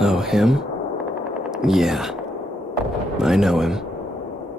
Oh, him? Yeah. I know him.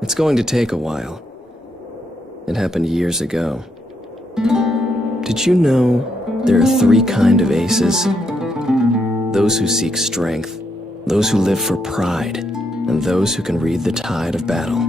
It's going to take a while. It happened years ago. Did you know there are three kinds of aces? Those who seek strength, those who live for pride, and those who can read the tide of battle.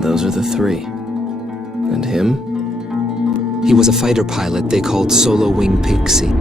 Those are the three. And him? He was a fighter pilot they called Solo Wing Pixie.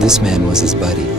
This man was his buddy. Buddy,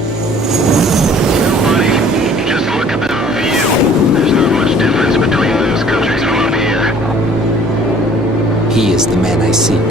just look at the view. There's not much difference between those countries from up here. He is the man I seek.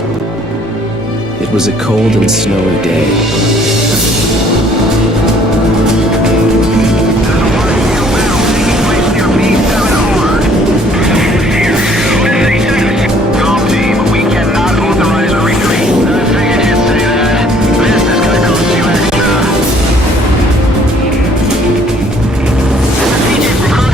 It was a cold and snowy day.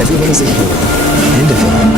Everyone is a hero and a villain,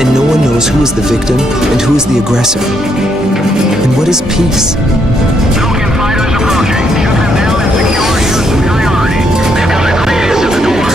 and no one knows who is the victim and who is the aggressor. And what is peace? Belkan fighters approaching. Shoot them down and secure your superiority. They've got a clearance at the door.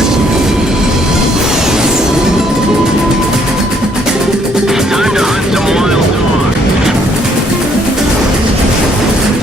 Time to hunt some wild dogs.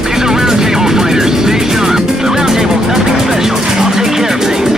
These are round table fighters. Stay sharp. The round table's nothing special. I'll take care of things.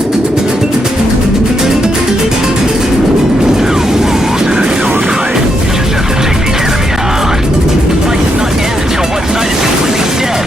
One side is completely dead.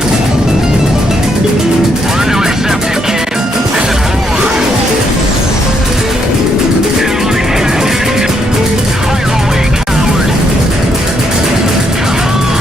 Learn to accept it, kid. This is war. Fire away, coward. Come on.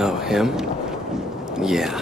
Oh, him? Yeah.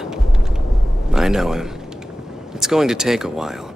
I know him. It's going to take a while.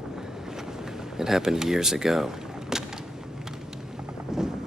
It happened years ago.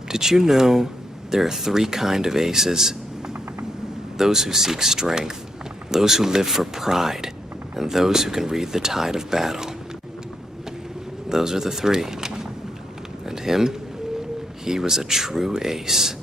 Did you know there are three kinds of aces? Those who seek strength, those who live for pride, and those who can read the tide of battle. Those are the three. And him? He was a true ace.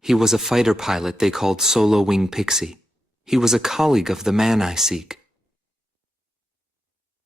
He was a fighter pilot they called Solo Wing Pixie. He was a colleague of the man I seek.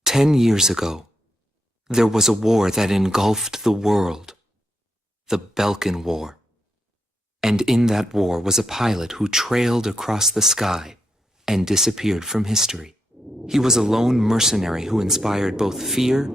10 years ago, there was a war that engulfed the world. The Belkan War. And in that war was a pilot who trailed across the sky and disappeared from history. He was a lone mercenary who inspired both fear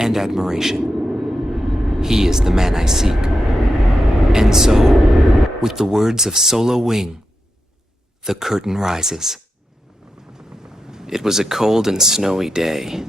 and admiration. He is the man I seek. And so, with the words of Solo Wing, the curtain rises. It was a cold and snowy day.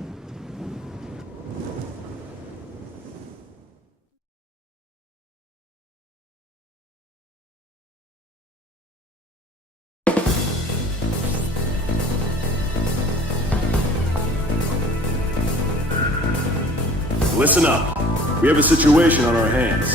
Listen up. We have a situation on our hands.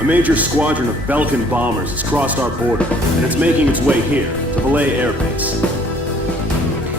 A major squadron of Belkan bombers has crossed our border, and it's making its way here, to Belay Air Base.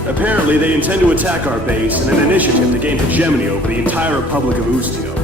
Apparently, they intend to attack our base in an initiative to gain hegemony over the entire Republic of Ustio.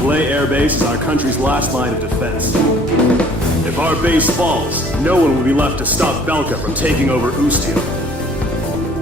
Belay Air Base is our country's last line of defense. If our base falls, no one will be left to stop Belka from taking over Ustio.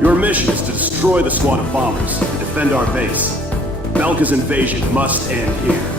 Your mission is to destroy the squad of bombers and defend our base. Belka's invasion must end here.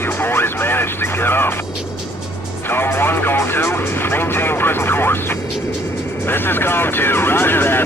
you boys managed to get up. Column 1, Column 2, maintain present course. This is Column 2, roger that.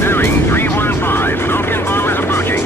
Bearing 315, Belkan bombers approaching.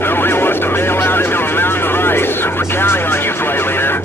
Nobody wants to bail out into a mountain of ice. We're counting on you, flight leader.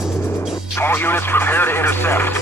All units prepare to intercept.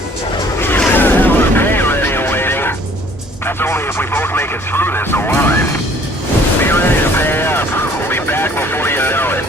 You better have our pay ready and waiting. That's only if we both make it through this alive. Be ready to pay up. We'll be back before you know it.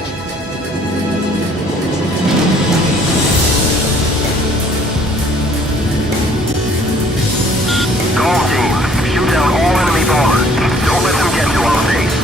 Call team. Shoot down all enemy bombers. Don't let them get to our base.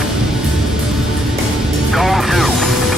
Column 2.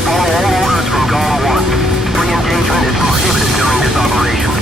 Follow all orders from Column 1. Free engagement is prohibited during this operation.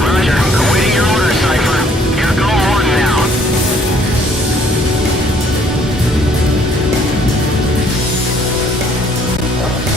Roger. Awaiting your orders, Cypher. You're Column 1 now.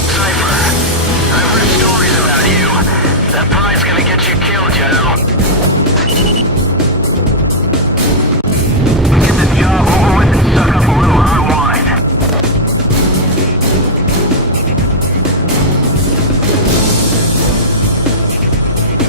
Cypher, I've heard stories about you. That pie's gonna get you killed, you know. Get this job over with and suck up a little hot wine.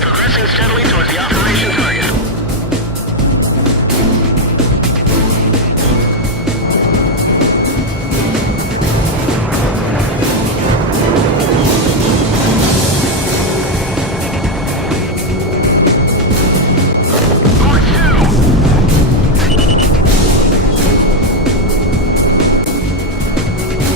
Progressing steadily towards the operation target.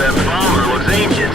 That bomber looks ancient.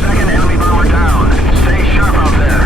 Second enemy bomber down. Stay sharp out there.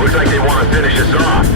Looks like they want to finish us off.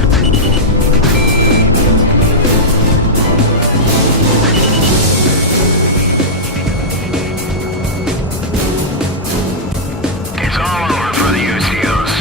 It's all over for the UCOs.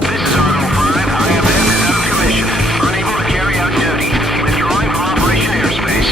This is Argo 5. IFF is out of commission. Unable to carry out duty. Withdrawing from Operation Airspace.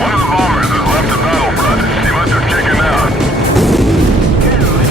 One of the bombers has left the battlefront. He must have taken out.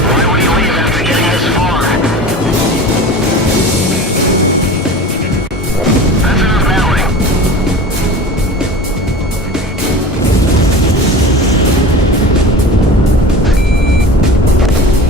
Why would he leave after getting this far? That's enough battling.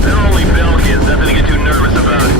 They're only Belkans, nothing to get too nervous about.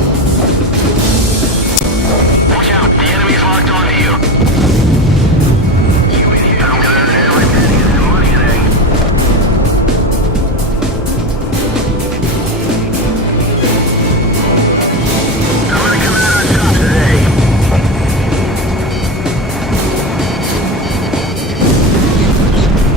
Watch out, the enemy's locked onto you. You idiot. I'm gonna earn every penny of that money today. I'm gonna come out on top today.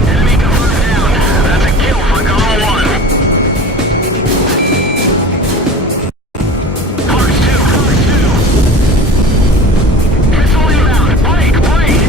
Enemy confirmed down. That's a kill for Column 1. Clarks 2, Clarks 2. Missile inbound. Break, break.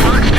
Clarks 2.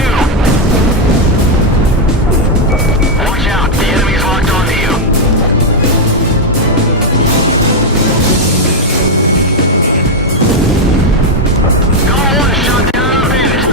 Watch out, the enemy's locked onto you. Column 1 shot down on a bandit.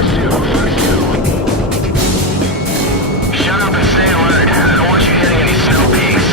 Shut up and stay alert. I don't want you hitting any snow peaks.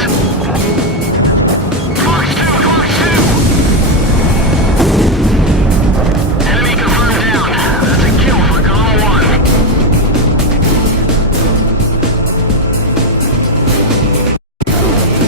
Clarks 2, Clarks 2. Enemy confirmed down. That's a kill for Column 1.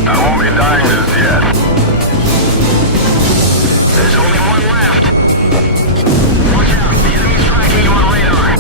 I won't be dying just yet. There's only one left. Watch out, the enemy's tracking you on radar.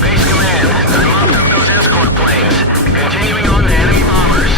Base command, I mopped up those escort planes. Continuing on to enemy bombers.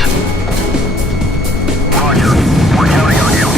Roger, we're counting on you.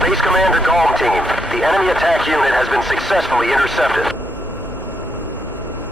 Base commander Golem team, the enemy attack unit has been successfully intercepted.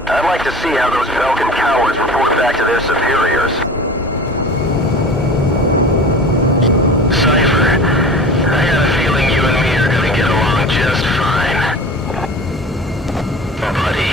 I'd like to see how those Belkan cowards report back to their superiors. Cypher, I got a feeling you and me are gonna get along just fine. Buddy.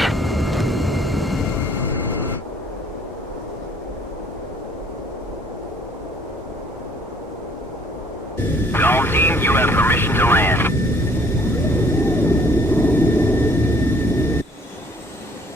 All teams, you have permission to land.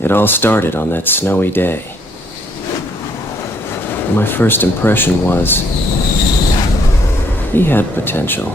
It all started on that snowy day. My first impression was, he had potential.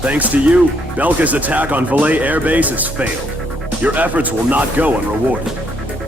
Thanks to you, Belka's attack on Valais Air Base has failed. Your efforts will not go unrewarded.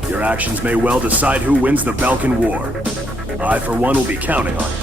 Your actions may well decide who wins the Belkan War. I, for one, will be counting on you.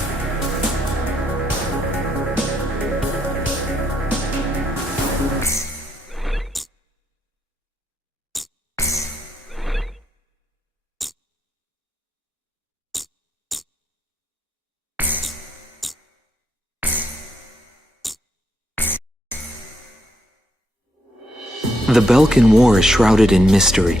The Belkan War is shrouded in mystery.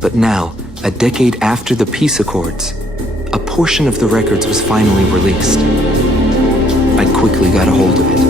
But now, a decade after the peace accords, a portion of the records was finally released. I quickly got a hold of it.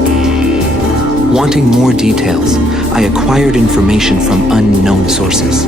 Wanting more details, I acquired information from unknown sources.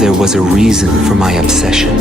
There was a reason for my obsession.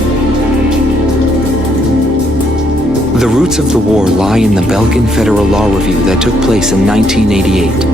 The roots of the war lie in the Belkan Federal Law Review that took place in 1988.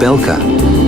Belka,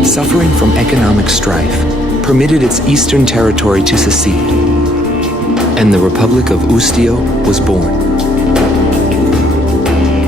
suffering from economic strife, permitted its eastern territory to secede, and the Republic of Ustio was born.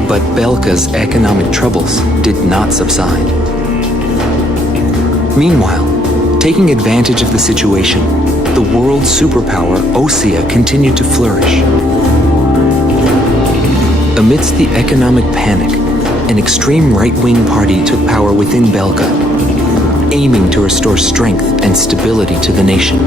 But Belka's economic troubles did not subside. Meanwhile, taking advantage of the situation, the world superpower Osea continued to flourish. Amidst the economic panic, an extreme right-wing party took power within Belka, aiming to restore strength and stability to the nation.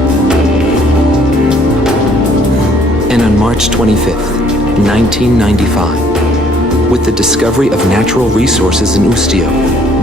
And on March 25th, 1995, with the discovery of natural resources in Ustio,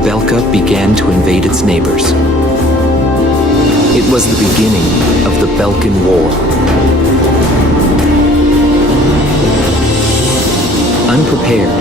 Belka began to invade its neighbors. It was the beginning of the Belkan War. Unprepared,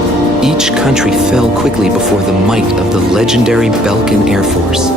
each country fell quickly before the might of the legendary Belkan Air Force.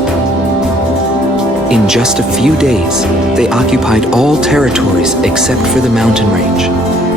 In just a few days, they occupied all territories except for the mountain range.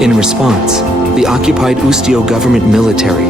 In response, the occupied Ustio government military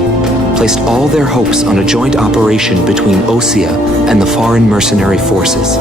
placed all their hopes on a joint operation between Osea and the foreign mercenary forces.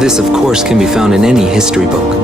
This, of course, can be found in any history book.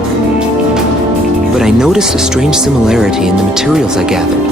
But I noticed a strange similarity in the materials I gathered.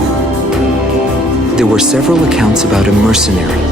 There were several accounts about a mercenary,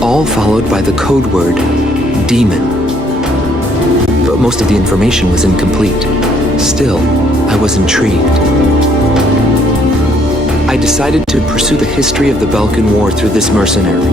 all followed by the code word, demon. But most of the information was incomplete. Still, I was intrigued. I decided to pursue the history of the Belkan War through this mercenary.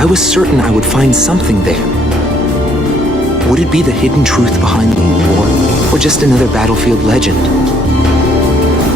I was certain I would find something there. Would it be the hidden truth behind the war, or just another battlefield legend?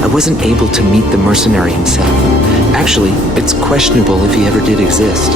I wasn't able to meet the mercenary himself. Actually, it's questionable if he ever did exist.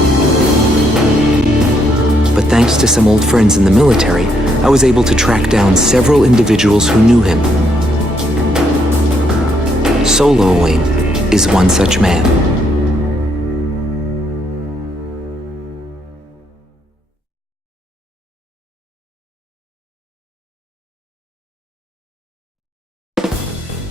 But thanks to some old friends in the military, I was able to track down several individuals who knew him. Soloing is one such man.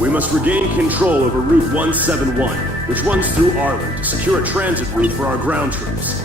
We must regain control over Route 171, which runs through Arlen to secure a transit route for our ground troops.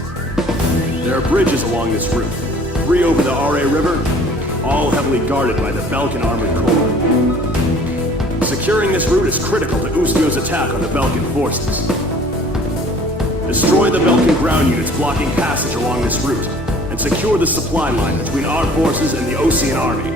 There are bridges along this route, 3 over the RA River, all heavily guarded by the Belkan Armored Corps. Securing this route is critical to Ustio's attack on the Belkan forces. Destroy the Belkan ground units blocking passage along this route, and secure the supply line between our forces and the Osean army.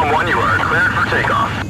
Tom 1, you are cleared for takeoff.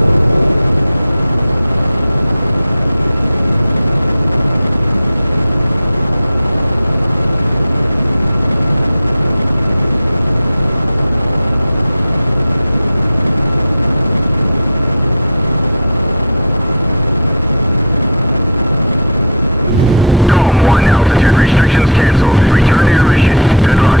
Tom 1, altitude restrictions canceled. Return to your mission. Good luck.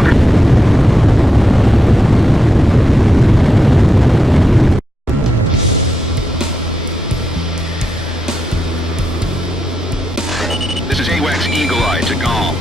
This is AWACS Eagle Eye to GOM.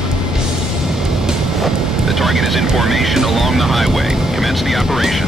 The target is in formation along the highway. Commence the operation.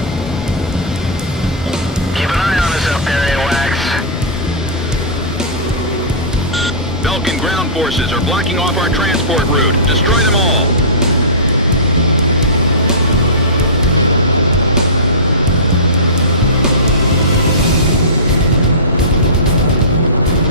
Keep an eye on us up there, AWACS. Belkan ground forces are blocking off our transport route. Destroy them all.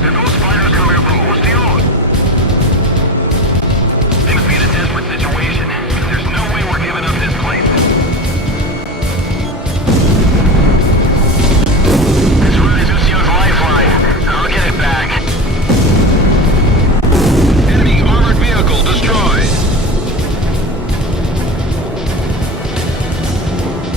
There are those fighters coming up from Ostion. They must be in a desperate situation. There's no way we're giving up this place. This route is Usion's lifeline. I'll get it back. Enemy armored vehicle destroyed.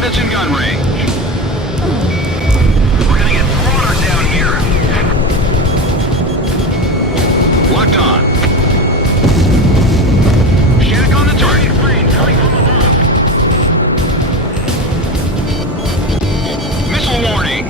Bandits in gun range. We're gonna get slaughtered down here. Locked on. Shack on the target. Plane coming from above. Missile warning.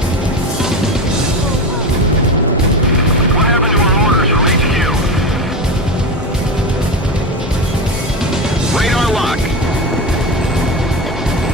What happened to our orders from HQ? Radar lock.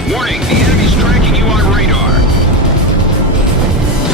Warning, the enemy's tracking you on radar.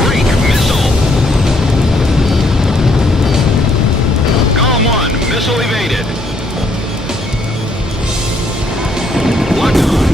Break missile. Column 1, missile evaded. Locked on.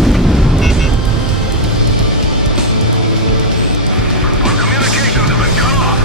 Our communications have been cut off.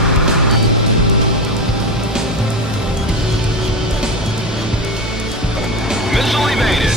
Missile evaded.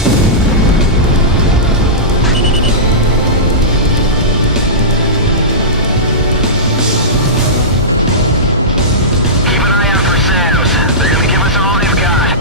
Keep an eye out for SAMs. They're gonna give us all they've got.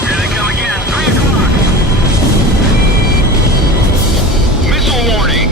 Here they come again. 3 o'clock. Missile warning.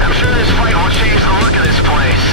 I'm sure this fight will change the look of this place.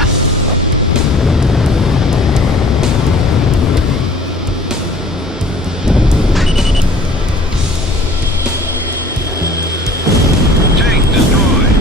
Tank destroyed.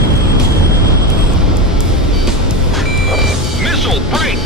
Missile break.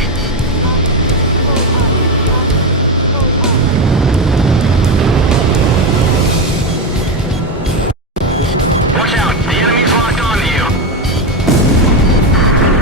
Watch out. The enemy's locked onto you.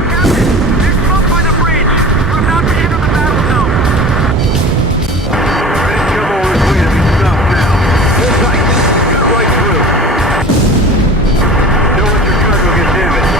Captain, they're close by the bridge. We're about to enter the battle zone. Red Jumbo is way to be stopped now. Hold tight. Cut right through. Don't let your cargo get damaged.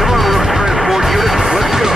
Come on, little transport unit. Let's go.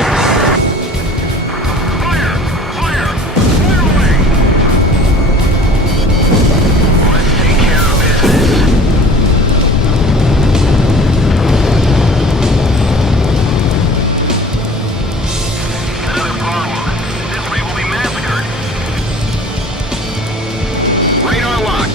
Fire! Fire! Fire away! Let's take care of business. Another problem. This way we'll be massacred. Radar lock.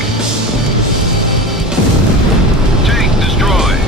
Tank destroyed.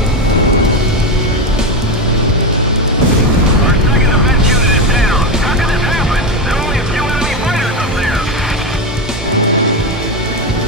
Our second defense unit is down. How can this happen? There are only a few enemy fighters up there.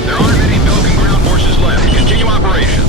There aren't many Belkan ground forces left. Continue operation.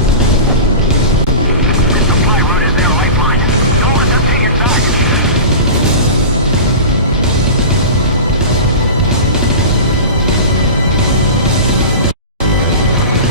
This supply route is their lifeline. Don't let them take your target.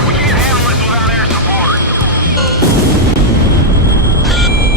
We can't handle this without air support.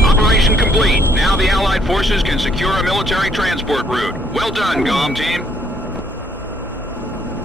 Operation complete. Now the Allied forces can secure a military transport route. Well done, GOM team.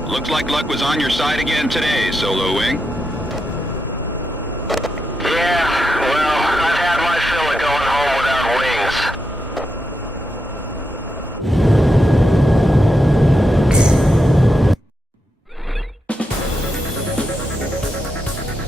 Looks like luck was on your side again today, Solo Wing. Yeah, well, I've had my fill of going home without wings.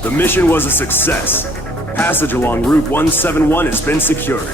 The mission was a success. Passage along Route 171 has been secured.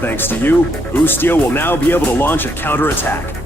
Thanks to you, Ustio will now be able to launch a counterattack.